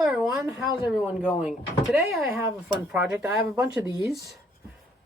Hello everyone, how's everyone going? Today I have a fun project. I have a bunch of these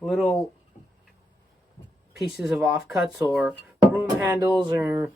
little pieces of offcuts or broom handles or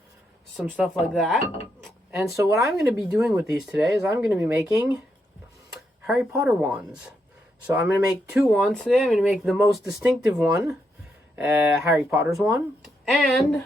some stuff like that. And so what I'm going to be doing with these today is I'm going to be making Harry Potter wands. So I'm going to make two wands today. I'm going to make the most distinctive one, Harry Potter's one. And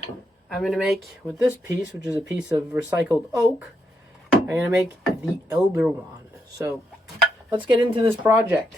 I'm going to make, with this piece, which is a piece of recycled oak, I'm going to make the Elder Wand. So let's get into this project.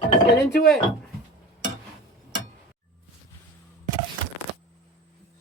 Let's get into it.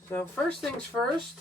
So first things first,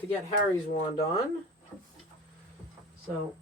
to get Harry's wand on. So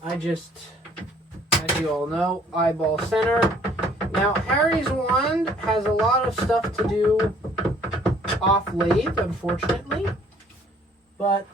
I just, as you all know, eyeball center. Now Harry's wand has a lot of stuff to do off lathe, unfortunately, but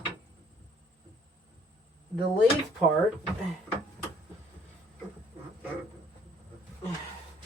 the lathe part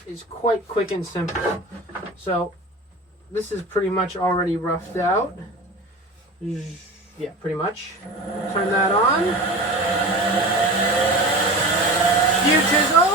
is quite quick and simple. So this is pretty much already roughed out. Yeah, pretty much. Turn that on. Few chisel.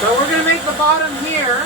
So we're going to make the bottom here.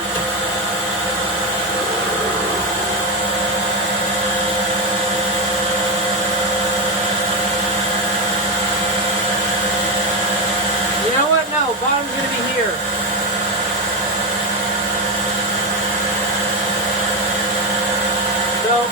You know what? No, bottom's going to be here. So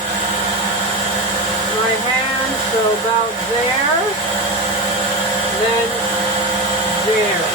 my hand, so about there, then there.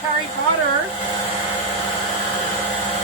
Harry Potter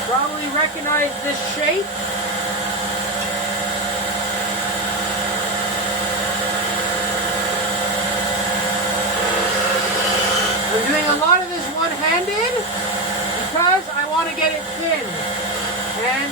probably recognize this shape. I'm doing a lot of this one-handed because I want to get it thin. And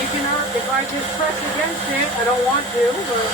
you can, if I just press against it, I don't want to, but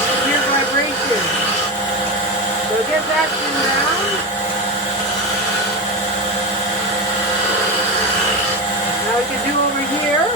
you can hear vibration. So get that thing down. Now we can do over here.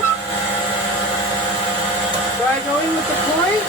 Try going with the point.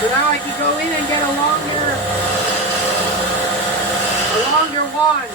So now I can go in and get a longer wand.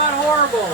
not horrible.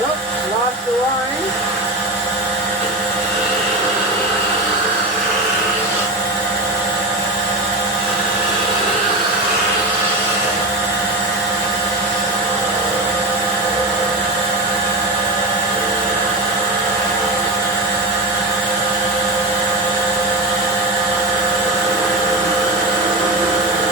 Nope, lost the line.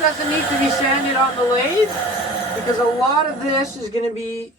Doesn't need to be sanded on the lathe because a lot of this is going to be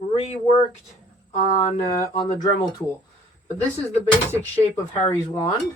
reworked on the Dremel tool. But this is the basic shape of Harry's wand.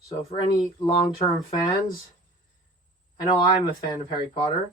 So for any long-term fans, I know I'm a fan of Harry Potter.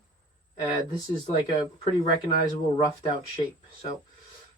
This is like a pretty recognizable roughed out shape. So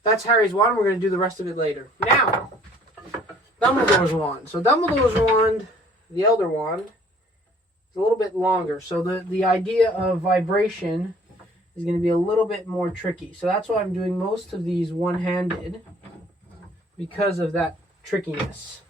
that's Harry's wand. We're going to do the rest of it later. Now, Dumbledore's wand. So Dumbledore's wand, the Elder Wand, it's a little bit longer, so the idea of vibration is going to be a little bit more tricky. So that's why I'm doing most of these one-handed, because of that trickiness.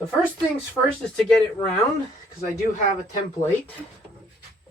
So first things first is to get it round, because I do have a template.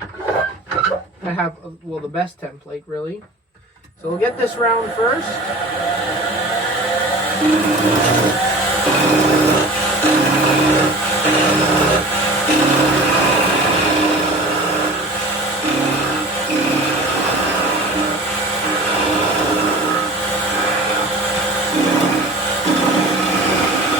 I have, well, the best template, really. So we'll get this round first.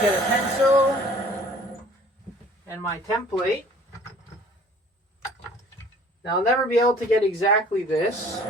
Get a pencil and my template. Now I'll never be able to get exactly this.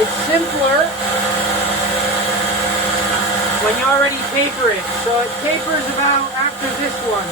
It's simpler when you already taper it. So it tapers about after this one.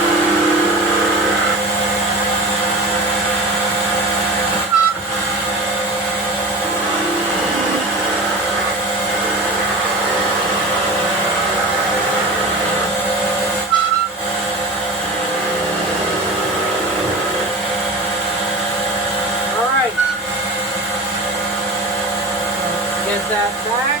That back.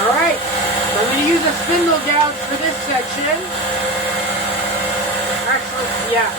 All right, so I'm going to use a spindle gouge for this section. Actually, yeah.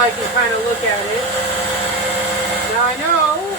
I can kind of look at it. Now I know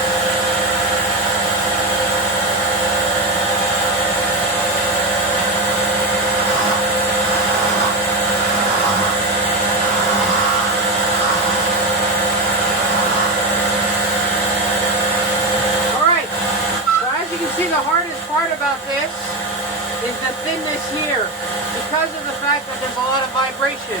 is the thinness here because of the fact that there's a lot of vibration.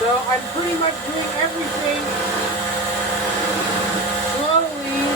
So I'm pretty much doing everything slowly.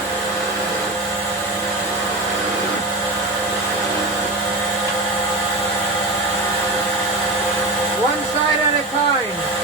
One side at a time.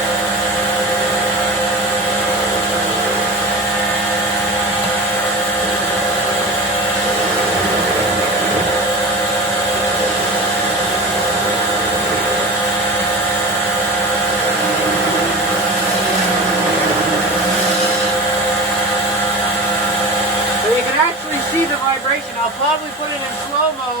actually put it in slow-mo.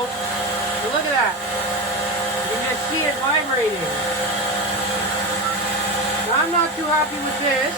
Look at that. You can just see it vibrating. Now, I'm not too happy with this.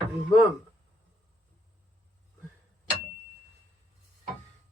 And boom.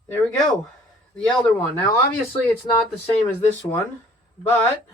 There we go. The elder one. Now, obviously, it's not the same as this one, but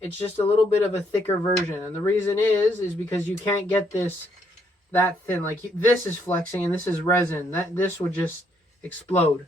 it's just a little bit of a thicker version. And the reason is because you can't get this that thin. Like, this is flexing and this is resin. This would just explode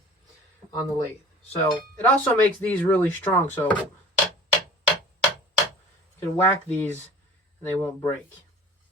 on the lathe. So, it also makes these really strong. So, you can whack these and they won't break.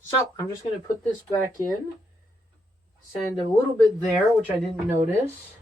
So, I'm just going to put this back in. Sand a little bit there, which I didn't notice.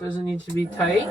Doesn't need to be tight.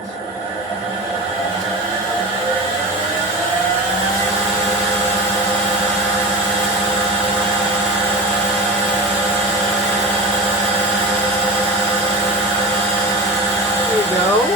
There you go.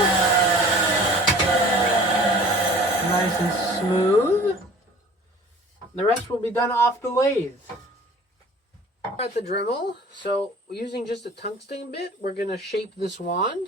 Nice and smooth. The rest will be done off the lathe. At the Dremel, so using just a tungsten bit, we're going to shape this wand.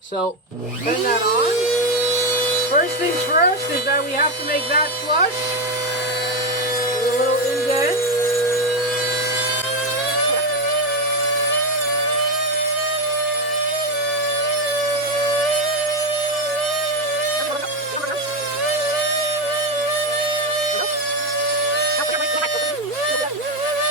So, turn that on. First things first is that we have to make that flush with a little indent.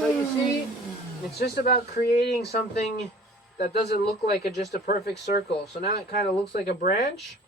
So you see, it's just about creating something that doesn't look like just a perfect circle. So now it kind of looks like a branch.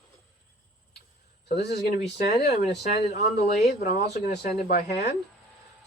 So this is going to be sanded. I'm going to sand it on the lathe, but I'm also going to sand it by hand.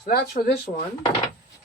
So that's for this one.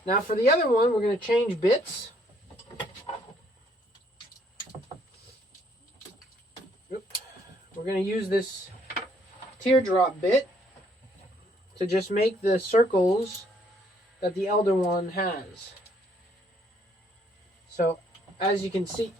Now for the other one, we're going to change bits. We're going to use this teardrop bit to just make the circles that the elder one has. So, as you can see,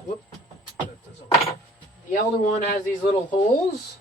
the elder one has these little holes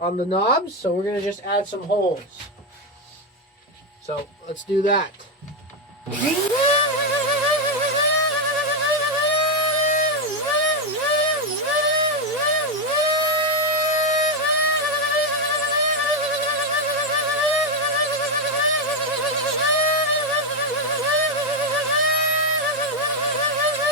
on the knobs, so we're going to just add some holes. So, let's do that.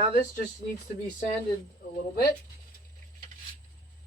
now this just needs to be sanded a little bit.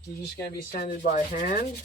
You're just going to be sanded by hand.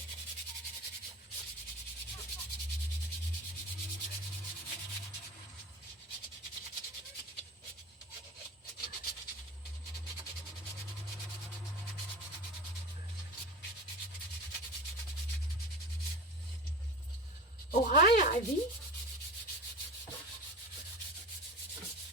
Oh, hi, Ivy.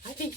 Ivy.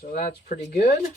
So that's pretty good.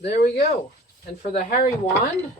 There we go. And for the Harry wand,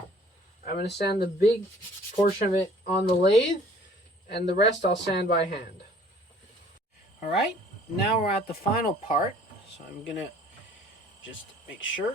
I'm going to sand the big portion of it on the lathe, and the rest I'll sand by hand. All right, now we're at the final part. So I'm going to just make sure.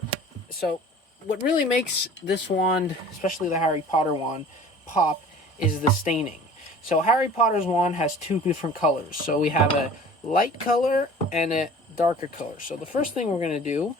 So what really makes this wand, especially the Harry Potter wand, pop is the staining. So Harry Potter's wand has two different colors. So we have a light color and a darker color. So the first thing we're going to do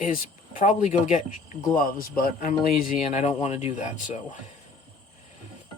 is probably go get gloves, but I'm lazy and I don't want to do that. So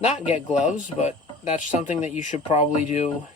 not get gloves, but that's something that you should probably do.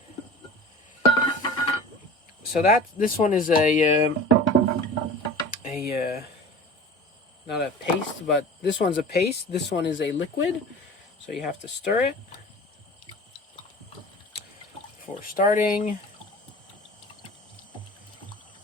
So this one is not a paste, but this one's a paste. This one is a liquid, so you have to stir it before starting.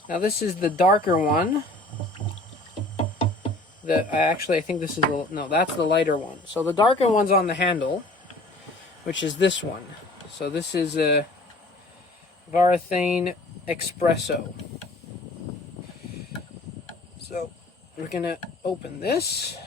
Now this is the darker one. I think this is that's the lighter one. So the darker one's on the handle, which is this one. So this is a Varathane Espresso. So we're gonna open this.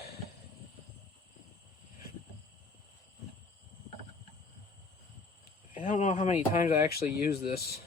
I don't know how many times I actually use this.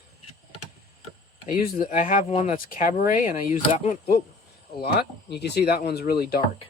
I have one that's Cabaret, and I use that one a lot. You can see that one's really dark.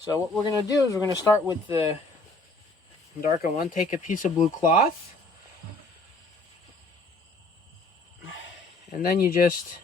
So what we're gonna do is we're gonna start with the darker one. Take a piece of blue cloth, and then you just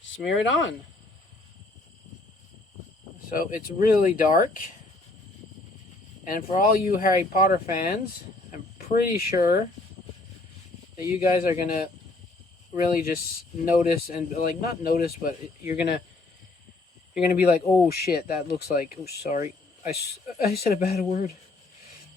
smear it on. So it's really dark. And for all you Harry Potter fans, I'm pretty sure that you guys are gonna really just notice, and like not notice, but you're gonna be like, oh shit, that looks like, oh sorry, I said a bad word.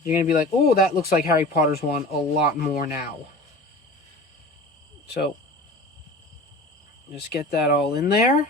You're gonna be like, oh, that looks like Harry Potter's one a lot more now. So just get that all in there.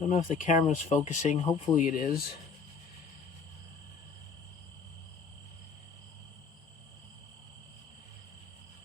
Don't know if the camera's focusing. Hopefully it is.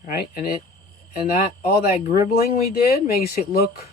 All right, and that all that gribbling we did makes it look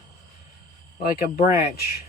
like a branch.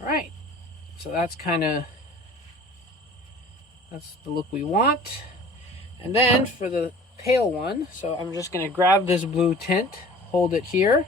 All right, so that's the look we want. And then for the pale one, so I'm just going to grab this blue tint, hold it here.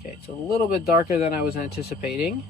Okay, it's a little bit darker than I was anticipating.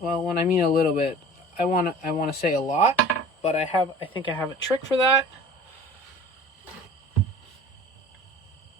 Well, when I mean a little bit, I want to say a lot, but I think I have a trick for that.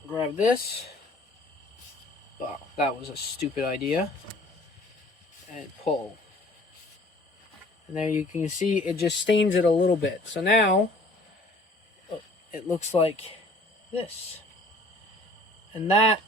Grab this. Oh, that was a stupid idea. And pull. And there you can see it just stains it a little bit. So now it looks like this. And that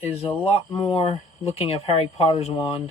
is a lot more looking of Harry Potter's wand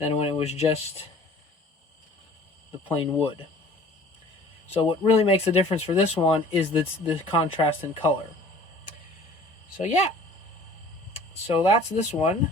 than when it was just the plain wood. So what really makes the difference for this one is the contrast in color. So yeah, so that's this one.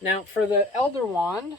Now for the Elder Wand,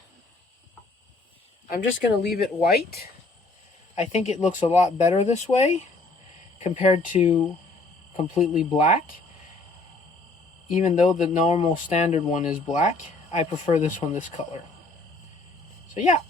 I'm just going to leave it white. I think it looks a lot better this way compared to completely black. Even though the normal standard one is black, I prefer this one this color. So yeah.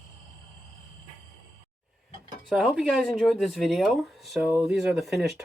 So I hope you guys enjoyed this video. So these are the finished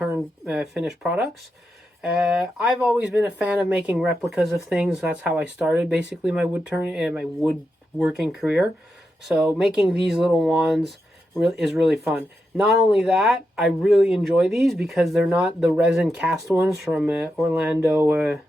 products. I've always been a fan of making replicas of things. That's how I started basically my my woodworking career. So making these little wands is really fun. Not only that, I really enjoy these because they're not the resin cast ones from Orlando,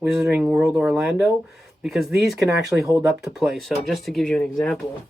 Wizarding World Orlando, because these can actually hold up to play. So just to give you an example.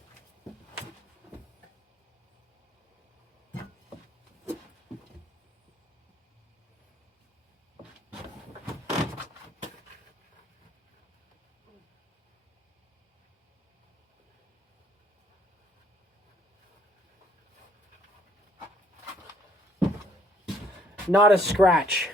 Not a scratch.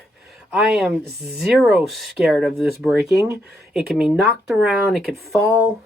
I am zero scared of this breaking. It can be knocked around, it could fall.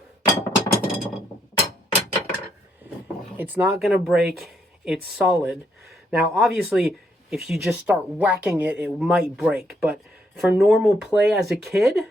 It's not going to break. It's solid. Now, obviously, if you just start whacking it, it might break. But for normal play as a kid,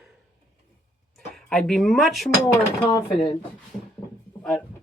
I'd be much more confident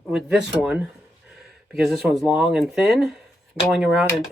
with this one, because this one's long and thin, going around and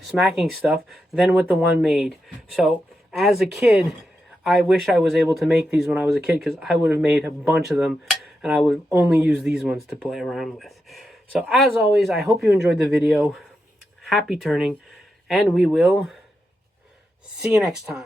smacking stuff, than with the one made. So as a kid, I wish I was able to make these when I was a kid, because I would have made a bunch of them and I would only use these ones to play around with. So as always, I hope you enjoyed the video. Happy turning, and we will see you next time.